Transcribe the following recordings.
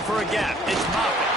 looking for a gap. It's Moffitt.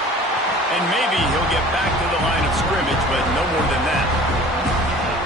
And maybe he'll get back to the line of scrimmage, but no more than that.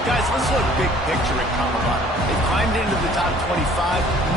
Guys, let's look big picture at Colorado. They've climbed into the top 25.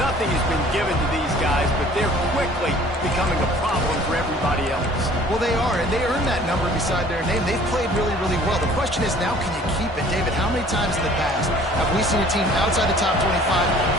Nothing has been given to these guys, but they're quickly becoming a problem for everybody else. Well, they are, and they earned that number beside their name. They've played really, really well. The question is now, can you keep it? David, how many times in the past have we seen a team outside the top 25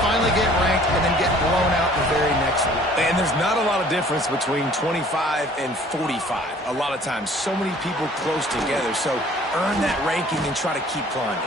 finally get ranked and then get blown out the very next week? And there's not a lot of difference between 25 and 45. A lot of times, so many people close together. So earn that ranking and try to keep climbing.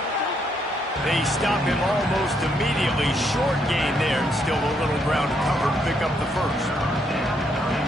They stop him almost immediately. Short gain there, and still a little ground to cover to pick up the first.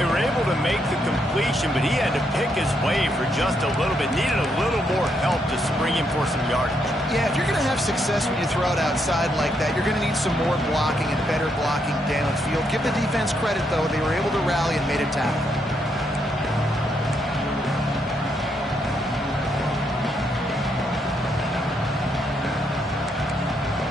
They were able to make the completion, but he had to pick his way for just a little bit. Needed a little more help to spring him for some yardage. Yeah, if you're going to have success when you throw it outside like that, you're going to need some more blocking and better blocking downfield. Give the defense credit, though. They were able to rally and made a tackle.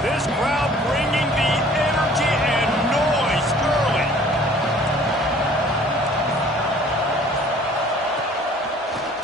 This crowd bringing the energy and noise early.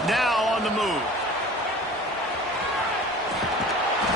Now on the move.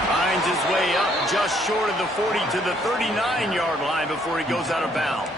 Finds his way up just short of the 40 to the 39-yard line before he goes out of bounds.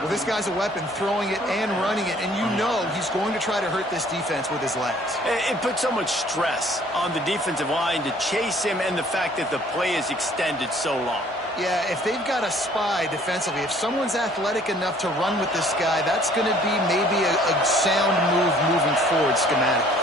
Well, this guy's a weapon, throwing it and running it, and you know he's going to try to hurt this defense with his legs. It puts so much stress on the defensive line to chase him and the fact that the play is extended so long. Yeah, if they've got a spy defensively, if someone's athletic enough to run with this guy, that's going to be maybe a sound move moving forward schematically.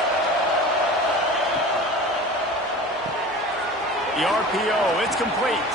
The RPO, it's complete.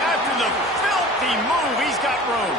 After the filthy move, he's got room.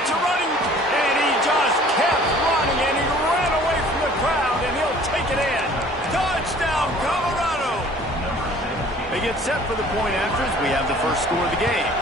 To running, and he just kept running, and he ran away from the crowd, and he'll take it in. Touchdown, Colorado! They get set for the point after as we have the first score of the game.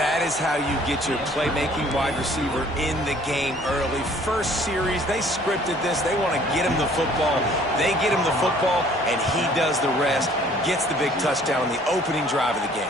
That is how you get your playmaking wide receiver in the game early. First series, they scripted this. They want to get him the football. They get him the football, and he does the rest. Gets the big touchdown on the opening drive of the game.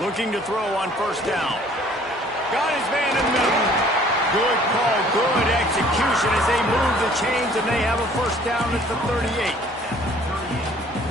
Looking to throw on first down. Got his man in the middle. Good call, good execution as they move the chains, and they have a first down at the 38.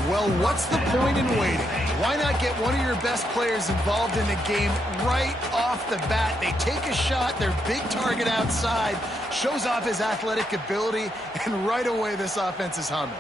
Well, what's the point in waiting? Why not get one of your best players involved in the game right off the bat? They take a shot, their big target outside, shows off his athletic ability, and right away this offense is humming.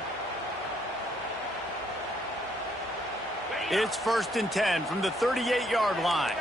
It's 1st and 10 from the 38-yard line.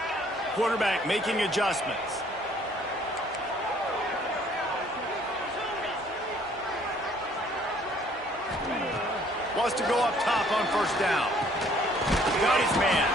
Quarterback making adjustments. Wants to go up top on first down. Got his man.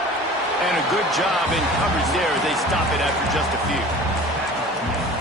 And a good job in coverage there as they stop it after just a few.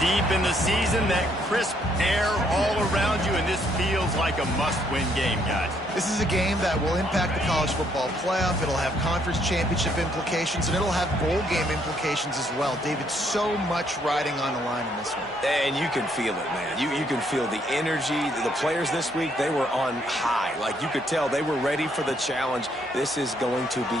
Deep in the season, that crisp air all around you, and this feels like a must-win game, guys. This is a game that will impact the college football playoff. It'll have conference championship implications, and it'll have bowl game implications as well. David, so much riding on the line in this one. And you can feel it, man. You can feel the energy. The players this week, they were on high. Like, you could tell they were ready for the challenge. This is going to be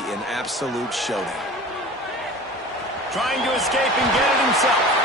an absolute showdown. Trying to escape and get it himself.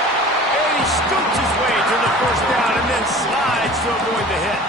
And he scoots his way to the first down and then slides to avoid the hit.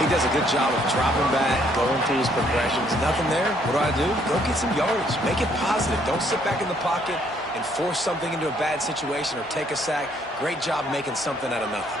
He does a good job of dropping back, going through his progressions. Nothing there. What do? Go get some yards. Make it positive. Don't sit back in the pocket and force something into a bad situation or take a sack. Great job making something out of nothing.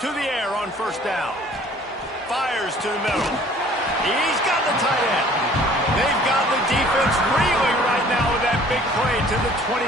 To the air on first down. Fires to the middle. He's got the tight end. They've got the defense reeling right now with that big play to the 29.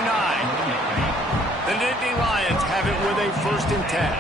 The Nittany Lions have it with a 1st and 10.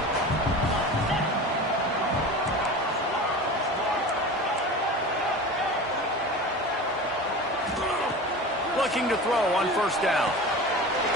Looking to throw on 1st down.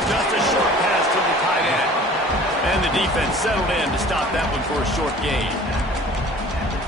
Just a short pass to the tight end. And the defense settled in to stop that one for a short gain.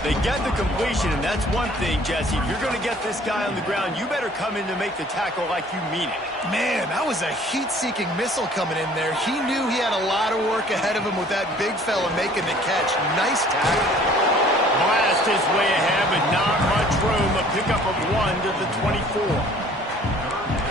They get the completion, and that's one thing, Jesse. If you're going to get this guy on the ground, you better come in to make the tackle like you mean it. Man, that was a heat-seeking missile coming in there. He knew he had a lot of work ahead of him with that big fella making the catch. Nice tackle. Blast his way ahead, but not much room. A pickup of 1 to the 24.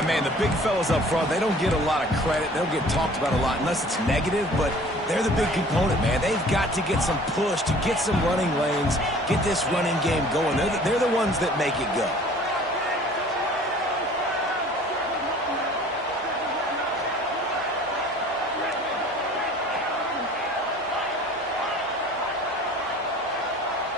And, man, the big fellas up front, they don't get a lot of credit. They don't get talked about a lot unless it's negative, but they're the big component, man. They've got to get some push, to get some running lanes, get this running game going. They're the ones that make it go.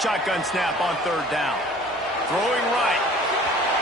Shotgun snap on 3rd down. Throwing right.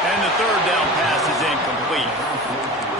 And the 3rd down pass is incomplete.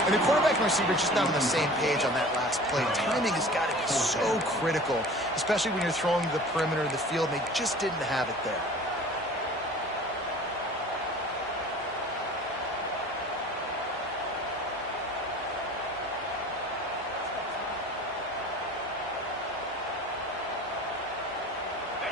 And the quarterback and receiver just not on the same page on that last play. Timing has got to be so critical, especially when you're throwing to the perimeter of the field, and they just didn't have it there.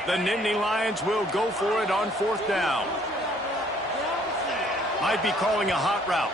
The Nittany Lions will go for it on 4th down. Might be calling a hot route.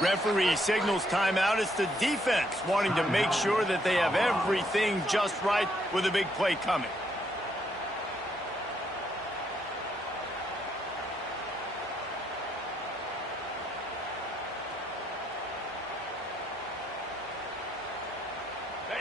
Referee signals timeout. It's the defense wanting to make sure that they have everything just right with a big play coming.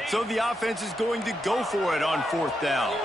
So the offense is going to go for it on 4th down.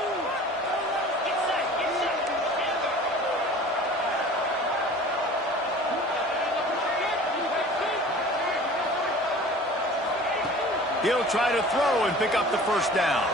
He'll try to throw and pick up the 1st down.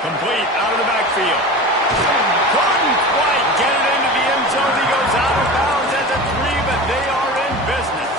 Complete out of the backfield. Couldn't quite get it into the end zone. He goes out of bounds at the 3, but they are in business.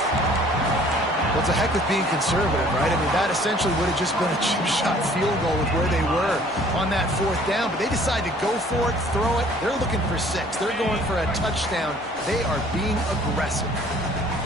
Well, it's a heck of being conservative, right? I mean, that essentially would have just been a chip-shot field goal with where they were on that 4th down. But they decide to go for it, throw it. They're looking for 6. They're going for a touchdown. They are being aggressive.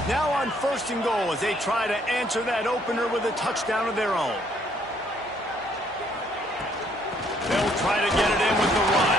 Now on 1st and goal as they try to answer that opener with a touchdown of their own. They'll try to get it in with the run.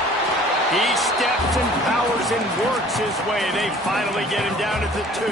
He steps and powers and works his way. They finally get him down at the 2.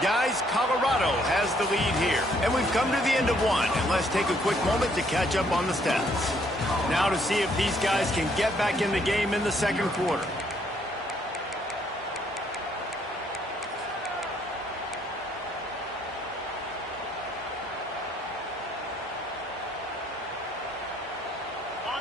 Guys, Colorado has the lead here. And we've come to the end of 1. And let's take a quick moment to catch up on the stats. Now to see if these guys can get back in the game in the 2nd quarter.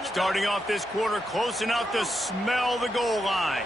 Starting off this quarter close enough to smell the goal line.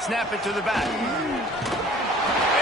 Snap it to the back. And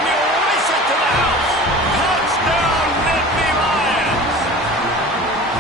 he'll race it to the house. Touchdown, Nittany Lions.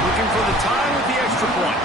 Looking for the tie with the extra point.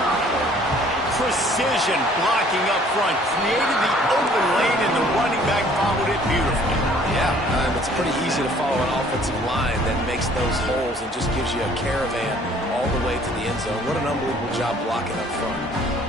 Precision blocking up front. Created the open lane, and the running back followed it beautifully. Yeah, it's pretty easy to follow an offensive line that makes those holes and just gives you a caravan all the way to the end zone. What an unbelievable job blocking up front.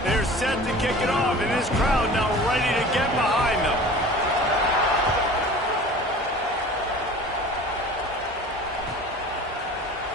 They're set to kick it off, and this crowd now ready to get behind them.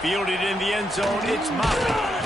Fielded in the end zone, it's Moffitt.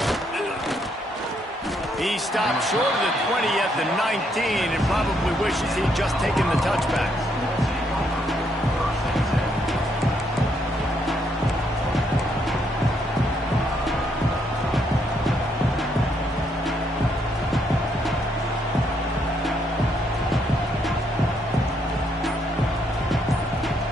He stopped short of the 20 at the 19 and probably wishes he'd just taken the touchback.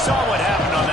Saw what happened on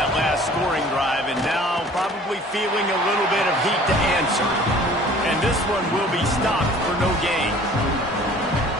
one will be stopped for no gain.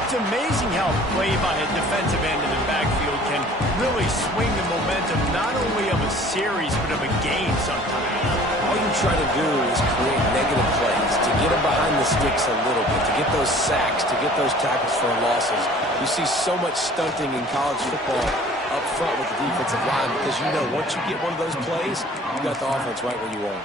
It's amazing how play by a defensive end in the backfield can really swing the momentum not only of a series but of a game sometimes. All you try to do is create negative plays, to get them behind the sticks a little bit, to get those sacks, to get those tackles for losses. You see so much stunting in college football up front with the defensive line because you know once you get one of those plays, you got the offense right where you want.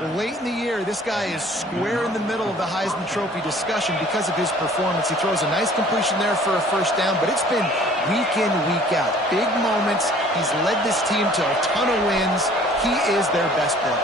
Well, late in the year, this guy is square in the middle of the Heisman Trophy discussion because of his performance. He throws a nice completion there for a first down, but it's been week in, week out. Big moments. He's led this team to a ton of wins. He is their best player.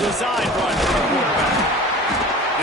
Design run for the quarterback.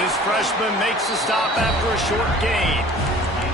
This freshman makes the stop after a short gain.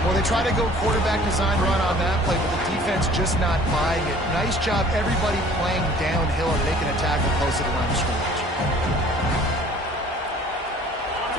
Well, they try to go quarterback design run on that play, but the defense just not buying it. Nice job, everybody playing downhill and making a tackle close to the line of scrimmage.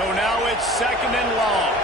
So now it's 2nd and long.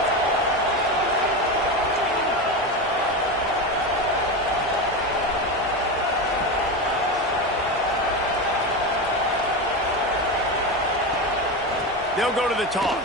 They'll go to the toss.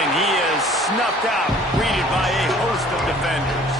And he is snuffed out, greeted by a host of defenders.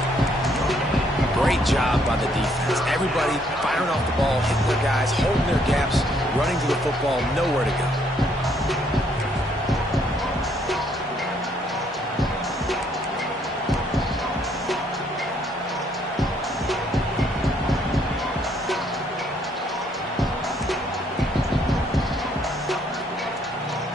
Great job by the defense. Everybody firing off the ball, hitting their guys, holding their gaps, running to the football, nowhere to go.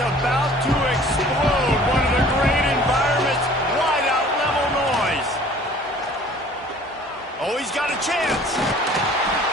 About to explode. One of the great environments. Wide out level noise. Oh, he's got a chance.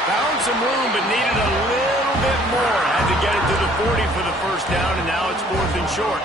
Found some room, but needed a little bit more. Had to get it to the 40 for the first down, and now it's 4th and short.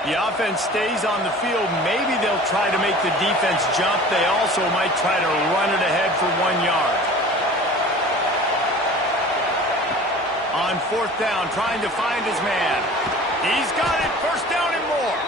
The offense stays on the field. Maybe they'll try to make the defense jump. They also might try to run it ahead for 1 yard. On 4th down, trying to find his man. He's got it. 1st down and more.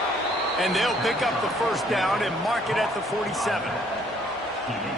And they'll pick up the 1st down and mark it at the 47.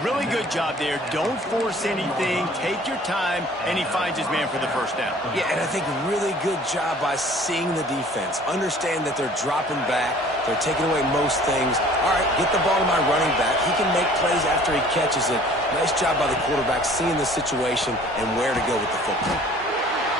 Really good job there. Don't force anything. Take your time, and he finds his man for the 1st down. Yeah, and I think really good job by seeing the defense. Understand that they're dropping back. They're taking away most things. All right, get the ball to my running back. He can make plays after he catches it. Nice job by the quarterback seeing the situation and where to go with the football.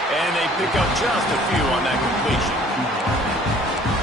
And they pick up just a few on that completion.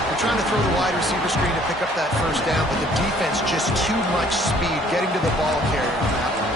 They're trying to throw the wide receiver screen to pick up that 1st down, but the defense just too much speed getting to the ball carrier on that one.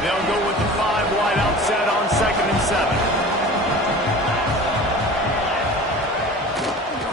They'll go with the 5 wide out set on 2nd and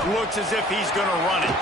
7. Looks as if he's going to run it.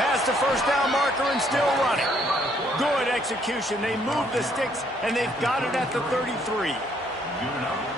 Past the 1st down marker and still running. Good execution. They move the sticks, and they've got it at the 33.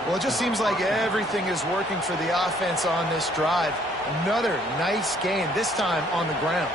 Well, it just seems like everything is working for the offense on this drive. Another nice gain, this time on the ground.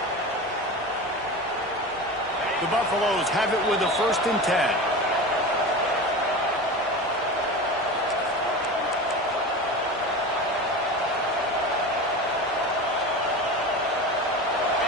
The Buffaloes have it with a 1st and 10.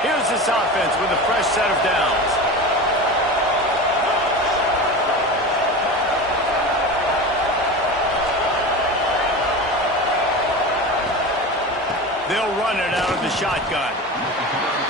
Here's this offense with a fresh set of downs. They'll run it out of the shotgun.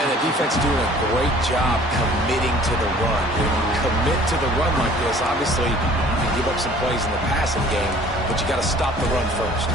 And the defense doing a great job committing to the run. When you commit to the run like this, obviously you can give up some plays in the passing game, but you got to stop the run first.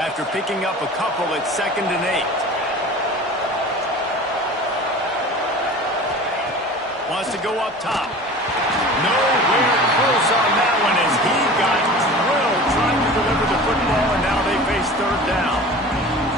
After picking up a couple at 2nd and 8. Wants to go up top. Nowhere close on that one as he got drilled trying to deliver the football, and now they face 3rd down.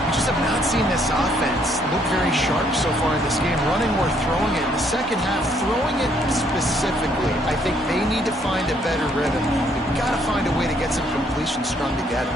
We just have not seen this this offense look very sharp so far in this game, running or throwing it. In the second half, throwing it specifically, I think they need to find a better rhythm. They've got to find a way to get some completions strung together.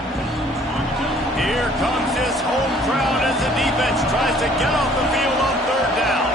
Here comes this home crowd as the defense tries to get off the field on third down.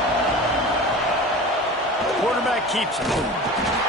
The quarterback keeps it.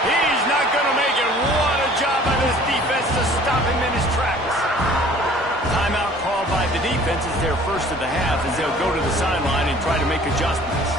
He's not going to make it. What a job by this defense to stop him in his tracks. Timeout called by the defense is their first of the half as they'll go to the sideline and try to make adjustments.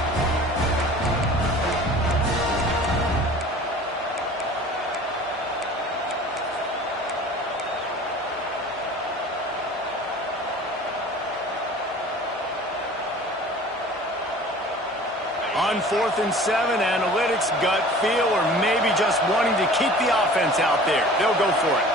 On 4th and 7, analytics, gut feel, or maybe just wanting to keep the offense out there. They'll go for it.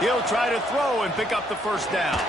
He'll try to throw and pick up the first down.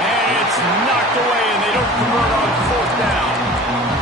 And it's knocked away, and they don't convert on 4th down.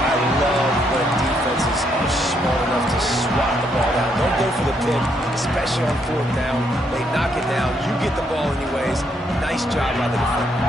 I love when defenses are smart enough to swat the ball down. Don't go for the pick, especially on 4th down. They knock it down. You get the ball anyways. Nice job by the defender.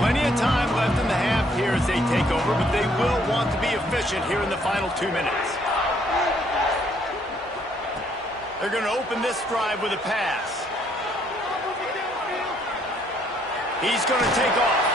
Plenty of time left in the half here as they take over, but they will want to be efficient here in the final 2 minutes. They're going to open this drive with a pass. He's going to take off.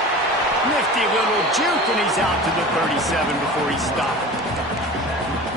Nifty little juke, and he's out to the 37 before he stopped.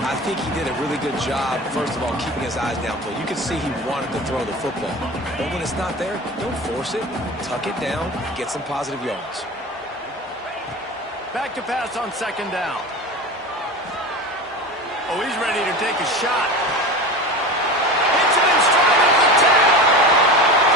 I think he did a really good job, first of all, keeping his eyes downfield. You can see he wanted to throw the football. But when it's not there, don't force it. Tuck it down, get some positive yards. Back to pass on 2nd down. Oh, he's ready to take a shot. Hits him in stride at the 10.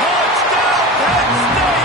Touchdown, Penn State.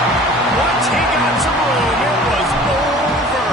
Once he got some room, it was over.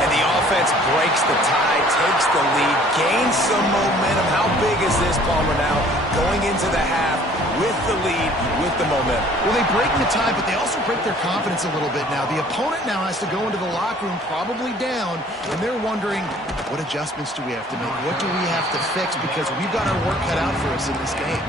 And the offense breaks the tie, takes the lead, gains some momentum. How big is this, Palmer, now? Going into the half with the lead, with the momentum. Well, they break the tie, but they also break their confidence a little bit now. The opponent now has to go into the locker room probably down, and they're wondering, what adjustments do we have to make? What do we have to fix? Because we've got our work cut out for us in this game.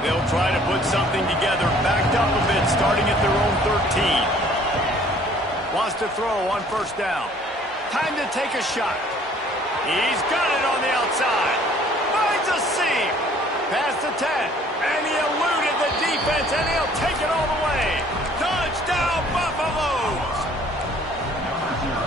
They'll try to put something together, backed up a bit, starting at their own 13. Wants to throw on 1st down. Time to take a shot. He's got it on the outside. Finds a seam. Past the 10. And he eluded the defense, and he'll take it all the way. Touchdown, Buffaloes!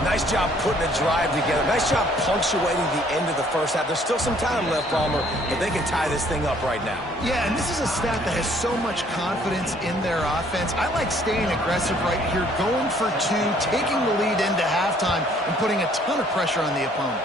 Nice job putting a drive together. Nice job punctuating the end of the first half. There's still some time left, Palmer, but they can tie this thing up right now. Yeah, and this is a staff that has so much confidence in their offense. I like staying aggressive right here, going for 2, taking the lead into halftime, and putting a ton of pressure on the opponent.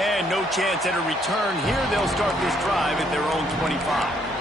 And no chance at a return here. They'll start this drive at their own 25.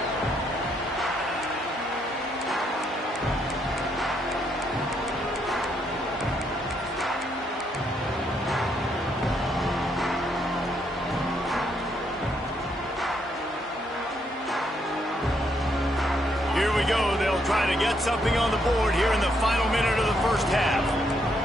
Here we go. They'll try to get something on the board here in the final minute of the first half.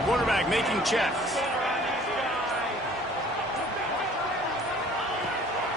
Quarterback making checks.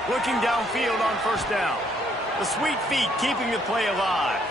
Looking downfield on 1st down. The sweet feet keeping the play alive.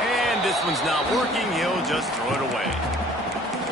And this one's not working. He'll just throw it away.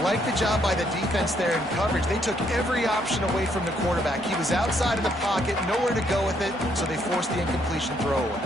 Like the job by the defense there in coverage. They took every option away from the quarterback. He was outside of the pocket, nowhere to go with it, so they forced the incompletion throwaway.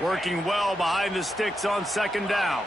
Working well behind the sticks on 2nd down.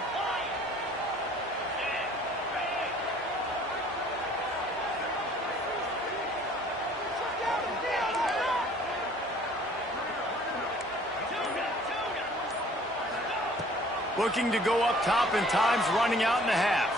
Looking to go up top, and time's running out in the half.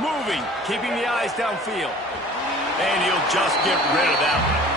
Moving, keeping the eyes downfield. And he'll just get rid of that one.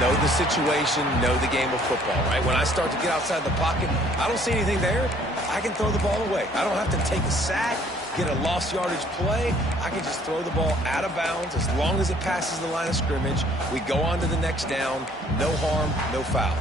Know the situation, know the game of football, right? When I start to get outside the pocket, I don't see anything there. I can throw the ball away. I don't have to take a sack, get a lost yardage play. I can just throw the ball out of bounds as long as it passes the line of scrimmage. We go on to the next down. No harm, no foul.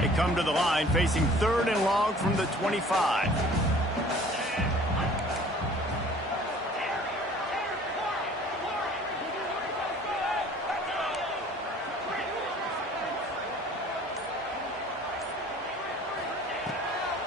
They come to the line facing 3rd and long from the 25.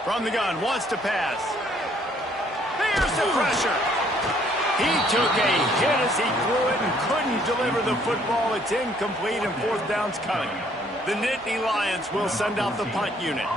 From the gun, wants to pass. Here's the pressure. He took a hit as he threw it and couldn't deliver the football. It's incomplete and 4th down's coming. The Nittany Lions will send out the punt unit.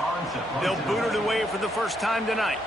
They'll boot it away for the first time tonight.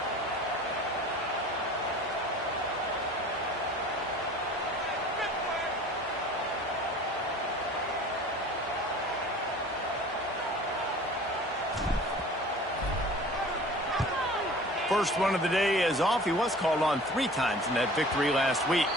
First run of the day is off. He was called on 3 times in that victory last week.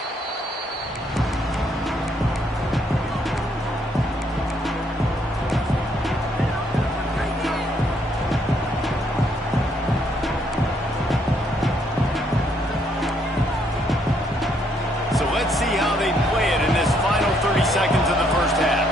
So let's see how they play it in this final 30 seconds of the first half.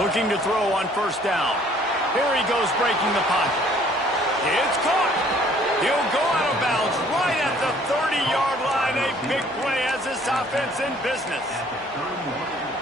Looking to throw on 1st down. Here he goes breaking the pocket. It's caught. He'll go out of bounds right at the 30-yard line. A big play as this offense in business.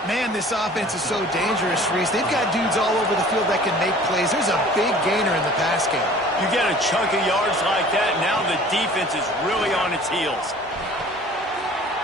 Man, this offense is so dangerous, Reese. They've got dudes all over the field that can make plays. There's a big gainer in the pass game. You get a chunk of yards like that, now the defense is really on its heels.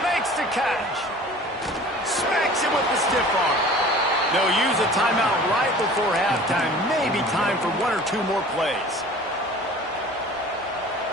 Makes the catch. Smacks him with the stiff arm. They'll use a timeout right before halftime. Maybe time for 1 or 2 more plays.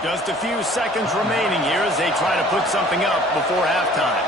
Just a few seconds remaining here as they try to put something up before halftime.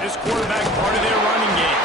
This quarterback part of their running game.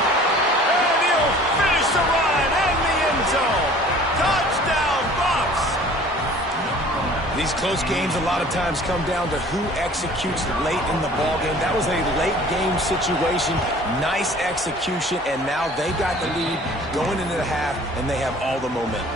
And he'll finish the run in the end zone. Touchdown, Bucks! These close games a lot of times come down to who executes late in the ballgame. That was a late game situation. Nice execution, and now they got the lead going into the half, and they have all the momentum.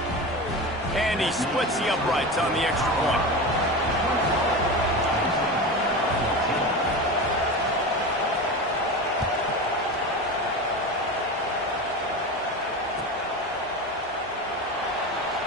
And he splits the uprights on the extra point.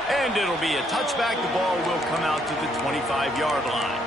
And it'll be a touchback. The ball will come out to the 25-yard line.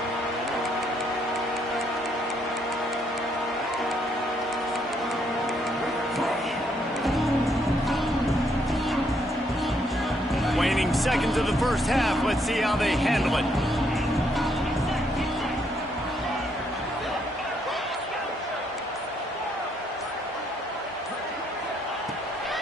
Waning seconds of the first half. Let's see how they handle it.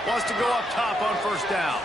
Wants to go up top on 1st down.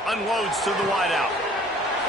Unloads to the wideout.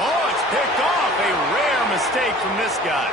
Oh, it's picked off. A rare mistake from this guy.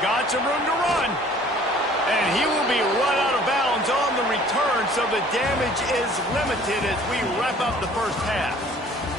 Got some room to run. And he will be run out of bounds on the return, so the damage is limited as we wrap up the first half.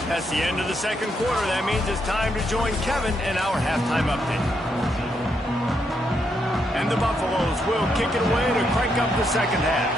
That's the end of the second quarter. That means it's time to join Kevin in our halftime update. And the Buffaloes will kick it away to crank up the second half.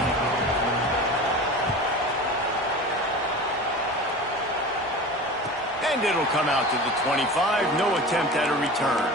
And it'll come out to the 25. No attempt at a return.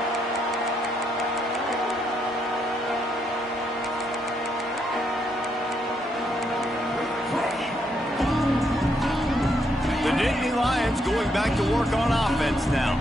The Nittany Lions going back to work on offense now.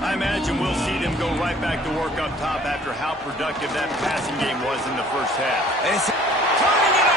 I imagine we'll see them go right back to work up top after how productive that passing game was in the first half. And it's Turning it on!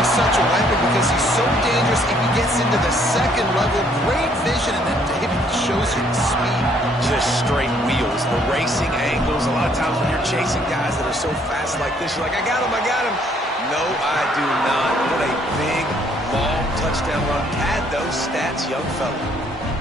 Such a weapon because he's so dangerous if he gets into the second level. Great vision, and then David shows you the speed. just straight wheels, the racing angles. A lot of times when you're chasing guys that are so fast like this, you're like, I got him. No, I do not. What a big, long touch. touchdown run. Pad those stats, young fella.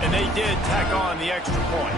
And they did tack on the extra point.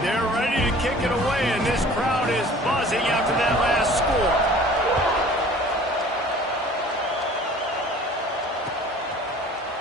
They're ready to kick it away, and this crowd is buzzing after that last score.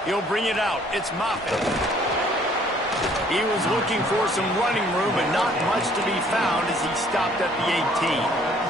He'll bring it out. It's Moffitt. He was looking for some running room, but not much to be found as he stopped at the 18.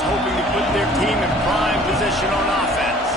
Hoping to put their team in prime position on offense.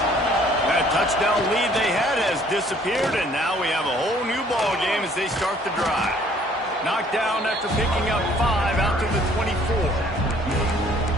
That touchdown lead they had has disappeared, and now we have a whole new ball game as they start the drive. Knocked down after picking up 5 out to the 24.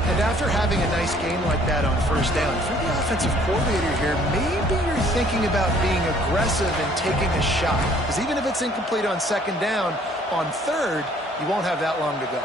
And after having a nice game like that on first down, for the offensive coordinator here, maybe you're thinking about being aggressive and taking a shot. Because even if it's incomplete on second down, on third, you won't have that long to go.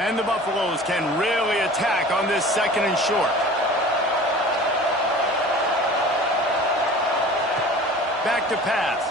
And the Buffaloes can really attack on this second and short. Back to pass.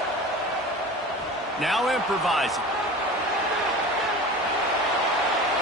Now improvising.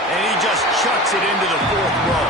And he just chucks it into the 4th row.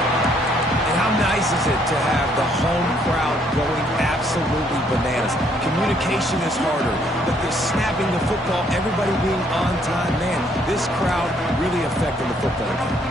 And how nice is it to have the home crowd going absolutely bananas? Communication is harder, but the snapping the football, everybody being on time, man, this crowd really affecting the football game.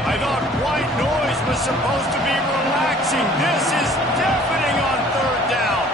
I thought white noise was supposed to be relaxing. This is deafening on 3rd down.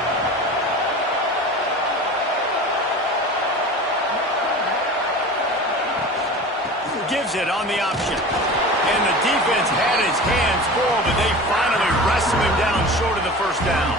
Gives it on the option. And the defense had his hands full, but they finally wrestled him down short of the first down.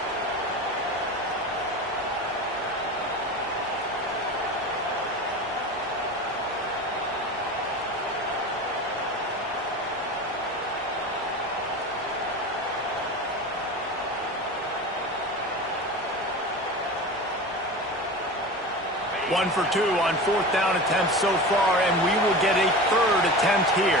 One for 2 on 4th down attempts so far, and we will get a 3rd attempt here.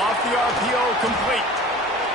Off the RPO, complete.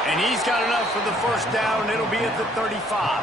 And he's got enough for the first down. It'll be at the 35.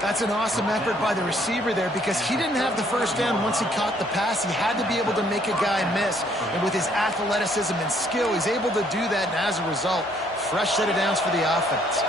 That's an awesome effort by the receiver there because he didn't have the first down once he caught the pass. He had to be able to make a guy miss. And with his athleticism and skill, he's able to do that. And as a result, fresh set of downs for the offense.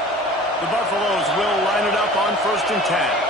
The Buffaloes will line it up on 1st and 10.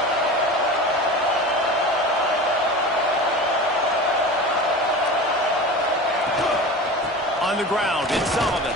On the ground, it's Sullivan.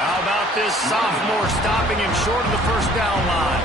How about this sophomore stopping him short of the first down line?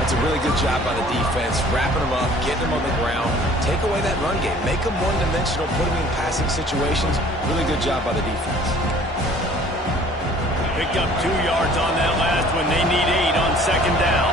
That's a really good job by the defense, wrapping him up, getting him on the ground, take away that run game, make him one-dimensional, put him in passing situations. Really good job by the defense. Picked up 2 yards on that last one. They need 8 on second down.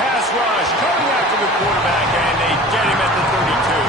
Pass rush, coming after the quarterback, and they get him at the 32.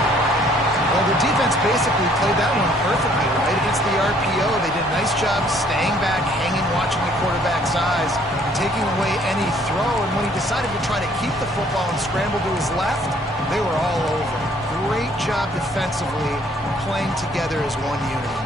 Well, the defense basically played that one perfectly, right? Against the RPO, they did a nice job staying back, hanging, watching the quarterback's eyes, and taking away any throw. And when he decided to try to keep the football and scramble to his left, they were all over. Great job defensively, playing together as one unit.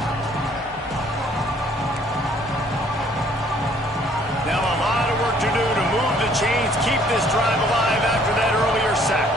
Now a lot of work to do to move the chains, keep this drive alive after that earlier sack.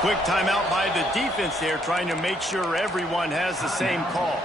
Quick timeout by the defense there, trying to make sure everyone has the same call.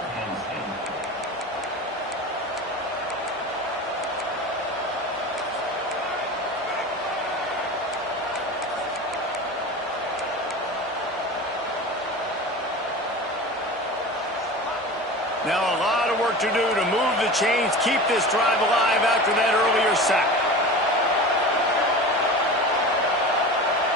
Now a lot of work to do to move the chains, keep this drive alive after that earlier sack.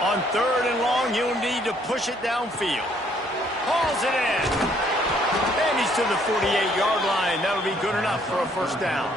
On 3rd and long, you'll need to push it downfield. Hauls it in. And he's to the 48-yard line. That'll be good enough for a first down.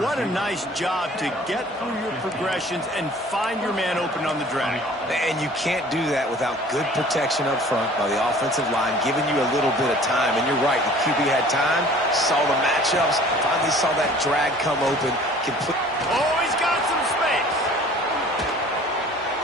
What a nice job to get through your progressions and find your man open on the drag. And you can't do that without good protection up front by the offensive line, giving you a little bit of time. And you're right, the QB had time, saw the matchups, finally saw that drag come open. Oh, he's got some space.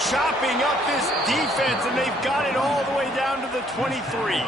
Chopping up this defense, and they've got it all the way down to the 23.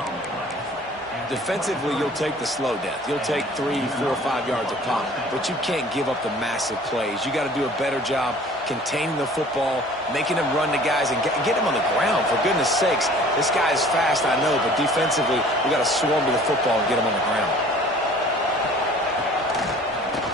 Defensively, you'll take the slow death. You'll take 3, 4, 5 yards a pop, but you can't give up the massive plays. You got to do a better job containing the football, making him run the guys, and get him on the ground. For goodness sakes, this guy is fast, I know, but defensively, we got to swarm to the football and get him on the ground.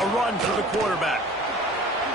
A run for the quarterback.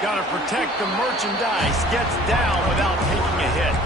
Got to protect the merchandise. Gets down without taking a hit.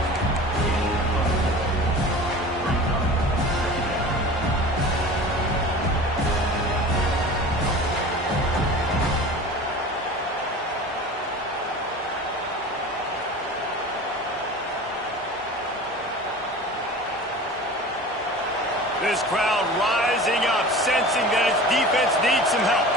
This crowd rising up, sensing that its defense needs some help.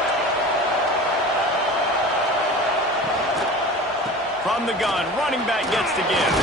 From the gun, running back gets to give.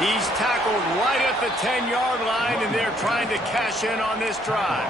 He's tackled right at the 10-yard line, and they're trying to cash in on this drive.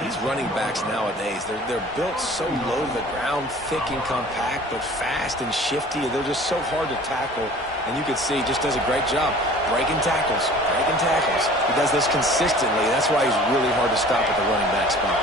These running backs nowadays, they're built so low to the ground, thick and compact, but fast and shifty. They're just so hard to tackle. And you can see he just does a great job breaking tackles, breaking tackles. He does this consistently. That's why he's really hard to stop at the running back spot.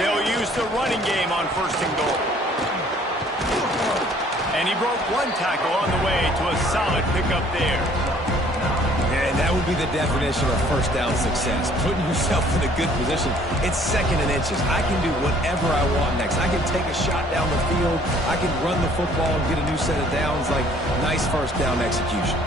They'll use the running game on 1st and goal. And he broke one tackle on the way to a solid pickup there. And that would be the definition of first down success. Putting yourself in a good position. It's 2nd and inches. I can do whatever I want next. I can take a shot down the field. I can run the football and get a new set of downs. Like, nice first down execution.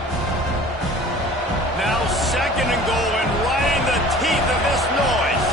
Now 2nd and goal, and right in the teeth of this noise.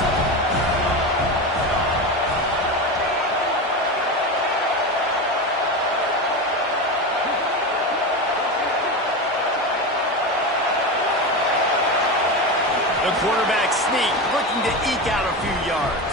The quarterback sneak, looking to eke out a few yards.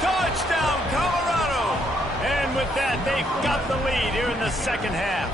Touchdown, Colorado! And with that, they've got the lead here in the 2nd half.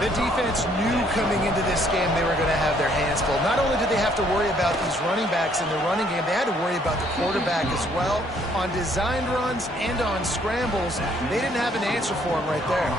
The defense knew coming into this game they were going to have their hands full. Not only did they have to worry about these running backs in the running game, they had to worry about the quarterback as well. On designed runs and on scrambles, they didn't have an answer for him right there.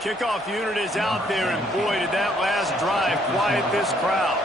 Kickoff unit is out there, and boy, did that last drive quiet this crowd.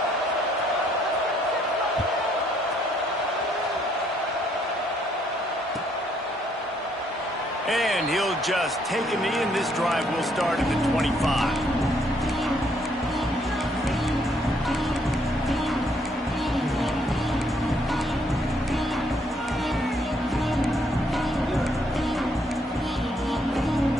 And he'll just take a knee, and this drive will start at the 25.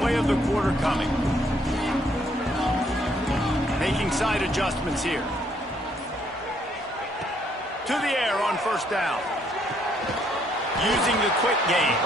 Play of the quarter coming. Making side adjustments here. To the air on 1st down. Using the quick game.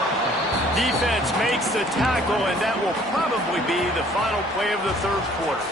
Defense makes the tackle, and that will probably be the final play of the 3rd quarter.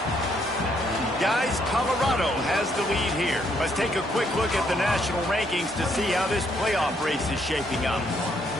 Guys, Colorado has the lead here. Let's take a quick look at the national rankings to see how this playoff race is shaping up.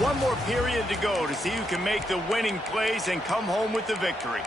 One more period to go to see who can make the winning plays and come home with the victory.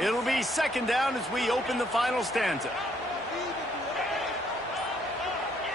It'll be 2nd down as we open the final stanza.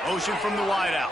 Motion from the wideout.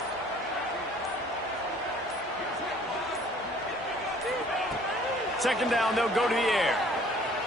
Second down, they'll go to the air.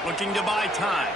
Looking to buy time.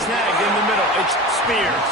Snagged in the middle. It's Spears.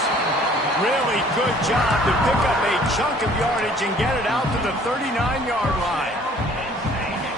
Really good job to pick up a chunk of yardage and get it out to the 39-yard line.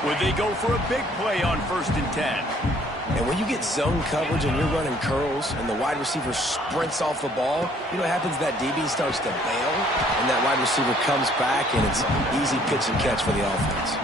Would they go for a big play on 1st and 10? And when you get zone coverage and you're running curls and the wide receiver sprints off the ball, you know what happens? That DB starts to bail, and that wide receiver comes back, and it's easy pitch and catch for the offense.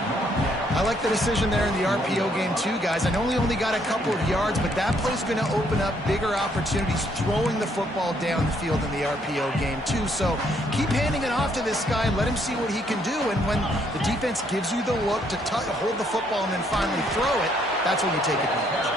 I like the decision there in the RPO game too, guys. I know he only got a couple of yards, but that play's going to open up bigger opportunities throwing the football down the field in the RPO game too. So keep handing it off to this guy and let him see what he can do. And when the defense gives you the look to hold the football and then finally throw it, that's when you take advantage.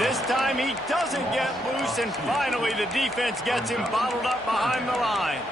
This time he doesn't get loose, and finally the defense gets him bottled up behind the line.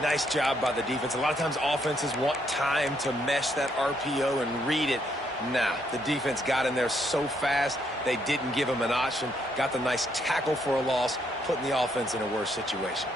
Nice job by the defense. A lot of times offenses want time to mesh that RPO and read it. Nah, the defense got in there so fast, they didn't give him an option. Got the nice tackle for a loss, putting the offense in a worse situation.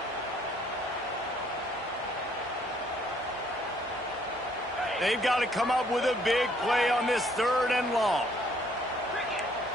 They've got to come up with a big play on this 3rd and long.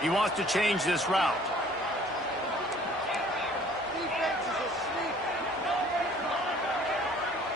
He wants to change this route.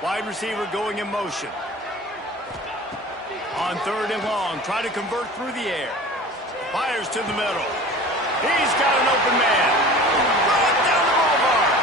Wide receiver going in motion. On 3rd and long, try to convert through the air. Fires to the middle. He's got an open man. Right down the boulevard.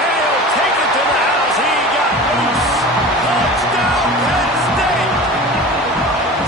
And he'll take it to the house. He got loose. Touchdown, Penn State.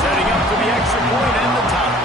Setting up for the extra point and the tie.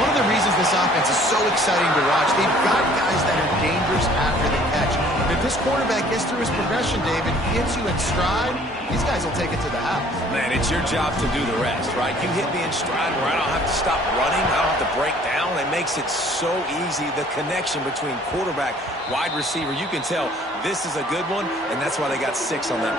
One of the reasons this offense is so exciting to watch, they've got guys that are dangerous after the catch. If this quarterback gets through his progression, David, hits you in stride, these guys will take it to the house. Man, it's your job to do the rest, right? You hit me in stride where I don't have to stop running. I don't have to break down. It makes it so easy. The connection between quarterback, wide receiver, you can tell this is a good one, and that's why they got 6 on that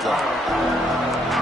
play.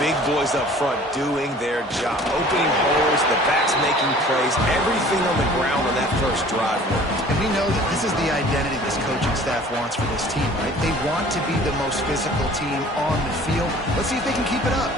Big boys up front doing their job. Opening holes, the backs making plays, everything on the ground on that first drive worked. And we know that this is the identity this coaching staff wants for this team, right? They want to be the most physical team on the field. Let's see if they can keep it up.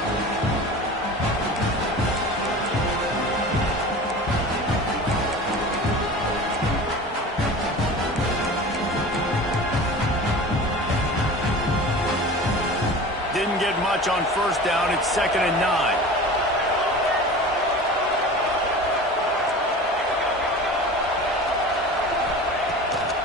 On 1st down, it's 2nd and 9.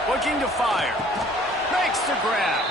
Looking to fire. Makes the grab.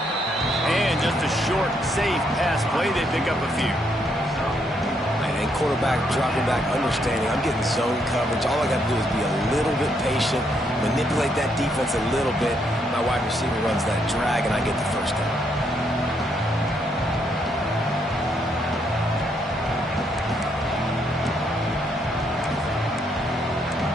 And just a short, safe pass play. They pick up a few. And quarterback dropping back, understanding I'm getting zone coverage. All I got to do is be a little bit patient, manipulate that defense a little bit. My wide receiver runs that drag, and I get the 1st down.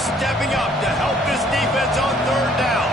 Stepping up to help this defense on 3rd down.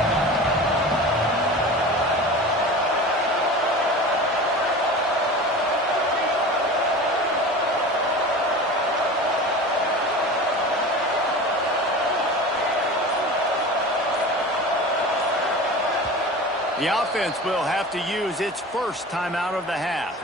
The offense will have to use its first timeout of the half.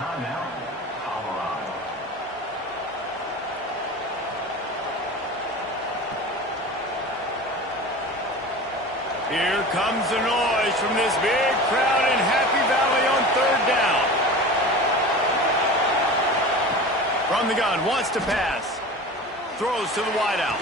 Here comes the noise from this big crowd in Happy Valley on 3rd down. From the gun, wants to pass. Throws to the wideout.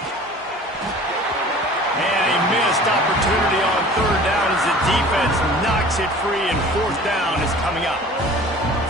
And a missed opportunity on 3rd down as the defense knocks it free, and 4th down is coming up.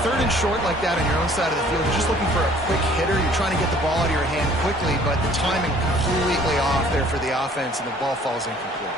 3rd and short like that on your own side of the field, you're just looking for a quick hitter. You're trying to get the ball out of your hand quickly, but the timing completely off there for the offense, and the ball falls incomplete.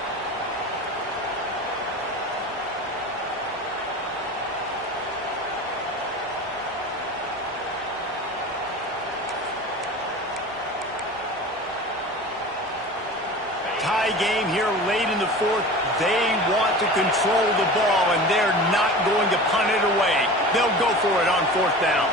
one-play game here late in the fourth. They want to control the ball, and they're not going to punt it away. They'll go for it on fourth down.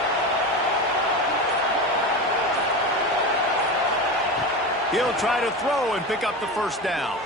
He'll try to throw and pick up the first down.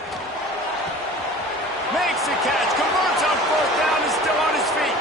Makes the catch, converts on fourth down, is still on his feet.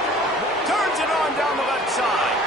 Turns it on down the left side.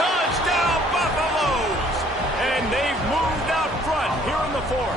Touchdown, Buffaloes! And they've moved out front here in the fourth.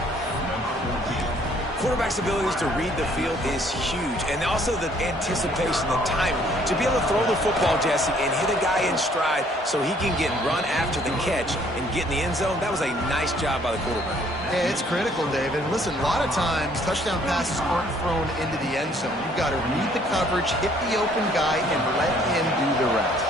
Quarterback's abilities to read the field is huge, and also the anticipation, the timing. To be able to throw the football, Jesse, and hit a guy in stride so he can get run after the catch and get in the end zone, that was a nice job by the quarterback. Yeah, it's critical, David. Listen, a lot of times touchdown passes aren't thrown into the end zone. You've got to read the coverage, hit the open guy, and let him do the rest.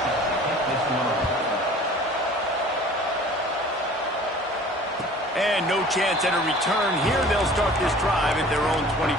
And no chance at a return here. They'll start this drive at their own 25.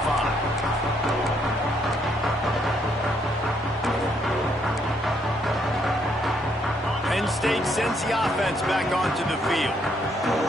Penn State sends the offense back onto the field.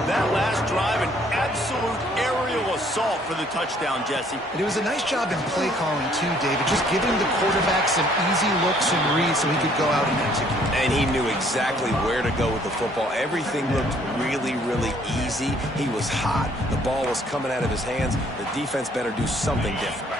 That last drive, an absolute aerial assault for the touchdown, Jesse. And it was a nice job in play calling, too, David, just giving the quarterback some easy looks and reads so he could go out and execute. And he knew exactly where to go with the football. Everything looked really, really easy. He was hot. The ball was coming out of his hands. The defense better do something different.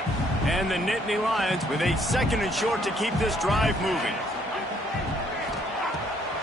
And the Nittany Lions with a second and short to keep this drive moving.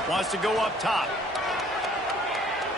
Wants to go up top.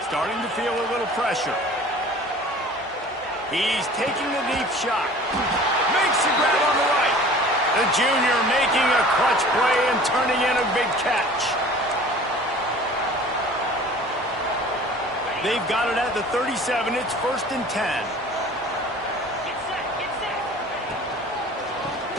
Starting to feel a little pressure. He's taking the deep shot. Makes the grab on the right. The junior making a clutch play and turning in a big catch. They've got it at the 37. It's 1st and 10.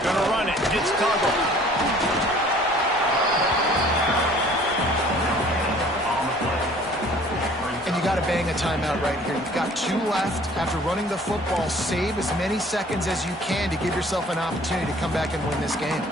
Gonna run it. It's Tuggle. Got to bang a timeout right here. You've got 2 left. After running the football, save as many seconds as you can to give yourself an opportunity to come back and win this game.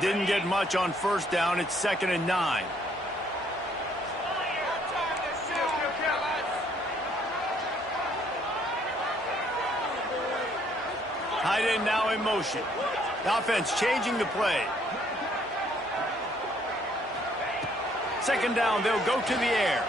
Didn't get much on first down. It's 2nd and 9. Tight end now in motion. The offense changing the play. 2nd down, they'll go to the air.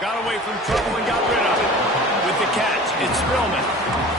Got away from trouble and got rid of it. With the catch, it's Spillman.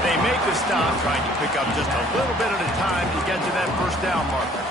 They make the stop, trying to pick up just a little bit at a time to get to that first down marker.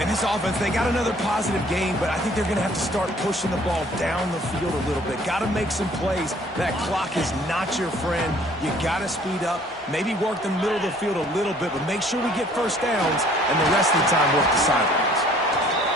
And this offense, they got another positive game, but I think they're going to have to start pushing the ball down the field a little bit. Got to make some plays. That clock is not your friend. You got to speed up, maybe work the middle of the field a little bit, but make sure we get first downs and the rest of the time work the sidelines.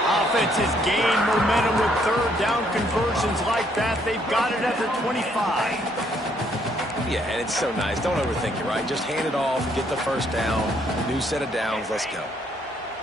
Offense has gained momentum with 3rd down conversions like that. They've got it at the 25. Yeah, and it's so nice. Don't overthink it, right? Just hand it off, get the first down, new set of downs, let's go.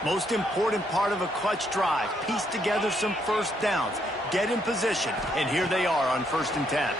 Most important part of a clutch drive, piece together some first downs, get in position, and here they are on 1st and 10.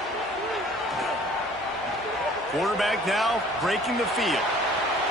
Quarterback now breaking the field.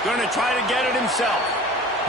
Going to try to get it himself.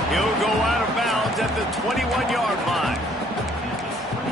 He'll go out of bounds at the 21-yard line.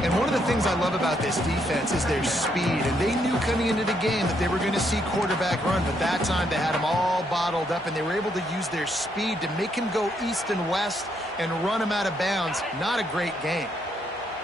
And one of the things I love about this defense is their speed. And they knew coming into the game that they were going to see quarterback run, but that time they had him all bottled up, and they were able to use their speed to make him go east and west and run him out of bounds. Not a great game.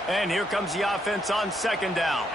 And here comes the offense on 2nd down.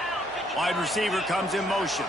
Wide receiver comes in motion.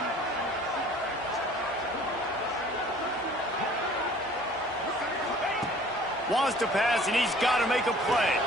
Wants to pass, and he's got to make a play.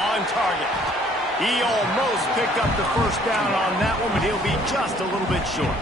On target. He almost picked up the first down on that one, but he'll be just a little bit short.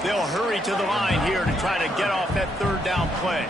They'll hurry to the line here to try to get off that 3rd down play.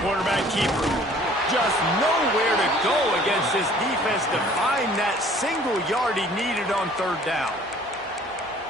Quarterback keeper. Just nowhere to go against this defense to find that single yard he needed on 3rd down.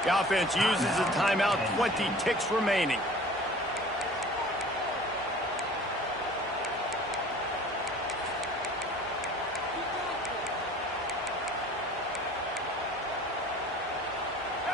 The offense uses a timeout, 20 ticks remaining.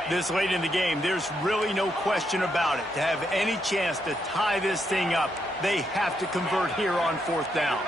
This late in the game, there's really no question about it. To have any chance to tie this thing up, they have to convert here on 4th down.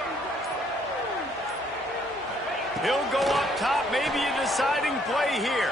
He'll go up top, maybe a deciding play here.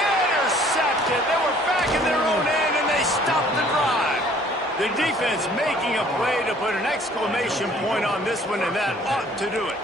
Intercepted. They were back in their own end, and they stopped the drive. The defense making a play to put an exclamation point on this one, and that ought to do it.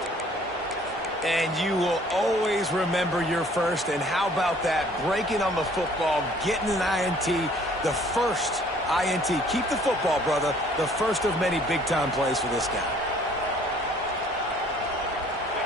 And you will always remember your first. And how about that? Breaking on the football, getting an INT, the first INT. Keep the football, brother. The first of many big-time plays for this guy.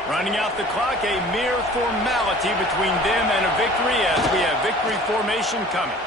Running out the clock, a mere formality between them and a victory as we have victory formation coming.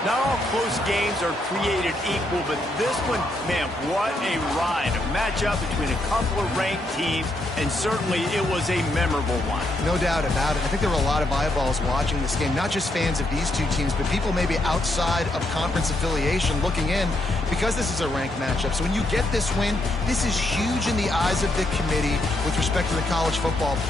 Not all close games are created equal, but this one, man, what a ride. A matchup between a couple of ranked teams, and certainly it was a memorable one. No doubt about it. I think there were a lot of eyeballs watching this game, not just fans of these two teams, but people maybe outside of conference affiliation looking in because this is a ranked matchup. So when you get this win, this is huge in the eyes of the committee with respect to the college football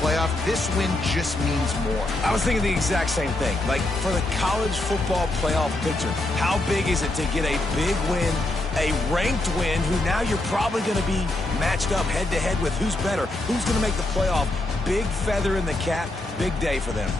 playoff. This win just means more. I was thinking the exact same thing. Like, for the college football playoff picture, how big is it to get a big win, a ranked win, who now you're probably going to be matched up head-to-head with who's better, who's going to make the playoff. Big feather in the cap, big day for them.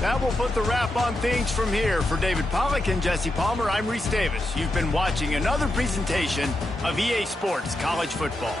That will put the wrap on things from here. For David Pollack and Jesse Palmer, I'm Reese Davis. You've been watching another presentation of EA Sports College Football.